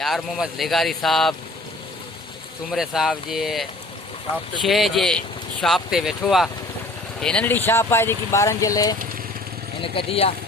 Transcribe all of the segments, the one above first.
यार मोहम्मद लेगारी साहब सुमरे साहब जे छे जे शॉप ते वेठो आहे। हिन नंढी शॉप आहे जेकी ॿारनि जे लाइ हिन कढी आहे,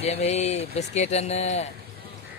जंहिंमें ही बिस्किटनि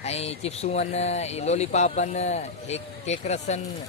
ऐं चिप्सूं आहिनि, ही लॉलीपॉप आहिनि, हे केकरस आहिनि,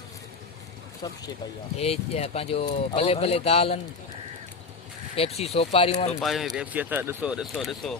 सभु शइ पई आहे। हे पंहिंजो भले भले दाल आहिनि, पेप्सी सोपारियूं आहिनि। पेप्सी ॾिसो ॾिसो ॾिसो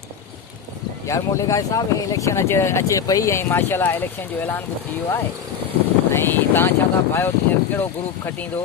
यार मोहम्मद लेगारी साहब हे इलेक्शन अचे पई ऐं माशाल्लाह इलेक्शन जो ऐलान बि थी वियो आहे ऐं तव्हां छा था भायो कहिड़ो ग्रुप खटींदो?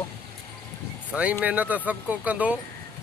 साईं महिनत सभु को कंदो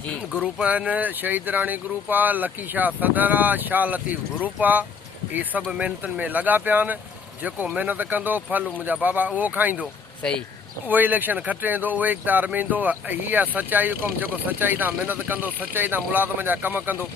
जी। ग्रुप आहिनि, शहीद राणी ग्रुप आहे, लकी शाह सदर आहे, शाह लतीफ़ ग्रुप आहे। इहे सभु महिनतुनि में लॻा पिया आहिनि। जेको महिनत कंदो फल मुंहिंजा बाबा उहो खाईंदो। सही, उहो इलेक्शन खटे ईंदो, उहो इक़्तिदार में ईंदो। हीअ आहे सचाई जो कमु। जेको सचाई तां महिनत कंदो, सचाई तां मुलाज़िम जा कम कंदो,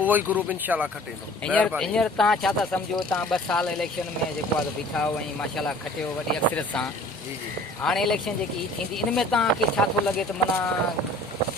उहो ई ग्रुप इनशाला खटींदो। हींअर तव्हां छा था सम्झो? तव्हां 2 साल इलेक्शन में जेको आहे बीठा हो ऐं माशाल्लाह खटियो वॾी अक्सरियत सां। जी जी। हाणे इलेक्शन जेकी थींदी इन में तव्हांखे छा थो लॻे त माना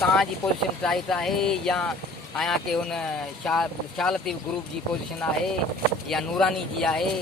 तव्हांजी पोज़ीशन टाइट आहे या आया की हुन शाह लतीफ़ ग्रुप जी पोज़ीशन आहे या नूरानी जी आहे,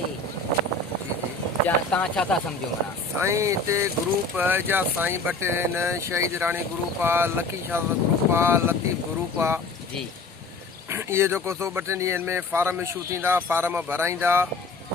या तव्हां छा था सम्झो? माना साईं हिते ग्रुप जा साईं ॿ टे आहिनि। शहीद राणी ग्रुप आहे, लकी शाह ग्रुप आहे, लतीफ़ ग्रुप आहे। जी। इहे जेको सो 2-3 ॾींहंनि में फार्म इशू थींदा, फार्म भराईंदा।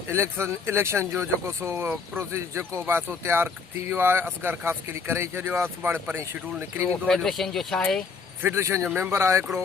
इलेक्शन जो जेको सो प्रोसेस जेको बि आहे सो तयारु थी वियो आहे। असगर ख़ासि करी करे छॾियो आहे। सुभाणे परे शेड्यूल निकिरी वेंदो। फेडरेशन जो छा आहे? फेडरेशन जो मेंबर आहे हिकिड़ो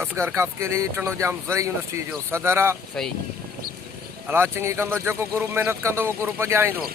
असगर ख़ासि करी, टनोजाम ज़री यूनिवर्सिटी जो सदर आहे। सही। अलाह चङी कंदो। जेको ग्रुप महिनत कंदो उहो ग्रुप अॻियां ईंदो।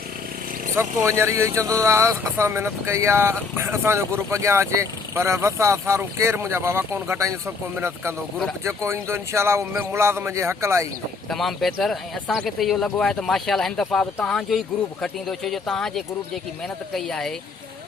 सभु को हींअर इहो ई चवंदो आहे असां महिनत कई आहे, असांजो ग्रुप अॻियां अचे, पर वसा सारो केरु मुंहिंजा बाबा कोन घटाईंदो। सभु को महिनत कंदो। ग्रुप जेको ईंदो इनशाला उहो मुलाज़िम जे हक़ लाइ ईंदो। तमामु बहितर। ऐं असांखे त इहो लॻो आहे त माशाल्लाह हिन दफ़ा बि तव्हांजो ई ग्रुप खटींदो, छो जो तव्हांजे ग्रुप जेकी महिनत कई आहे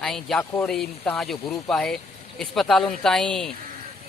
ऐं जाखोड़ी तव्हांजो ग्रुप आहे। इस्पतालुनि ताईं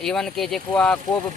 इवन के जेको आहे को बि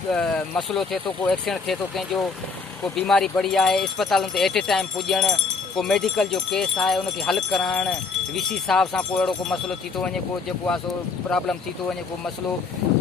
मसइलो थिए थो, को एक्सीडेंट थिए थो, कंहिंजो को बीमारी बड़ी आहे, इस्पतालुनि ते एट ए टाइम पुॼणु, को मेडिकल जो केस आहे उनखे हल कराइणु, वीसी साहब सां को अहिड़ो को मसइलो थी थो वञे, को जेको आहे सो प्रॉब्लम थी थो वञे, को मसइलो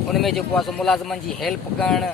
उनमें जेको आहे सो मुलाज़िमनि जी हेल्प करणु,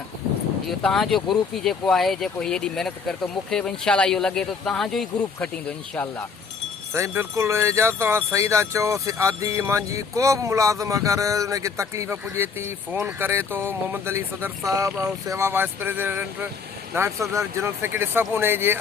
इहो तव्हांजो ग्रुप ई जेको आहे जेको हीअ एॾी महिनत करे थो। मूंखे बि इनशाला इहो लॻे थो तव्हांजो ई ग्रुप खटींदो इनशाला। साईं बिल्कुलु इजाज़त, तव्हां सही था चओ। आदि मुंहिंजी को बि मुलाज़िम अगरि हुनखे तकलीफ़ पुॼे थी, फ़ोन करे थो, मोहम्मद अली सदर साहब ऐं सेवा वाइस प्रेसिडेंट, नायब सदर, जनरल सेक्रेटरी, सभु उन जे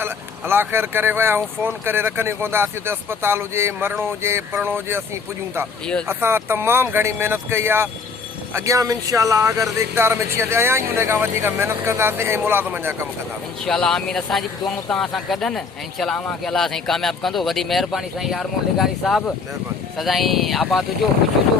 अला ख़ैर करे विया ऐं फ़ोन करे रखंदी कोन्दासीं त अस्पताल हुजे, मरणो हुजे, पढ़णो हुजे, असीं पुॼूं था। असां तमामु घणी महिनत कई आहे। अॻियां बि इनशाला अगरि इक़्तिदार में अची अयां ई उन खां वधीक महिनत कंदासीं ऐं मुलाज़िमनि जा कमु कंदासीं इनशाला। आमीन। असांजी बि दुआऊं तव्हां सां गॾनि ऐं इनशाला अव्हांखे अलाह साईं कामयाबु कंदो। वॾी महिरबानी साईं यार मोहम्मद लेगारी साहब। महिरबानी। सदाईं आबाद हुजो, ख़ुशि हुजो।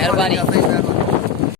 महिरबानी।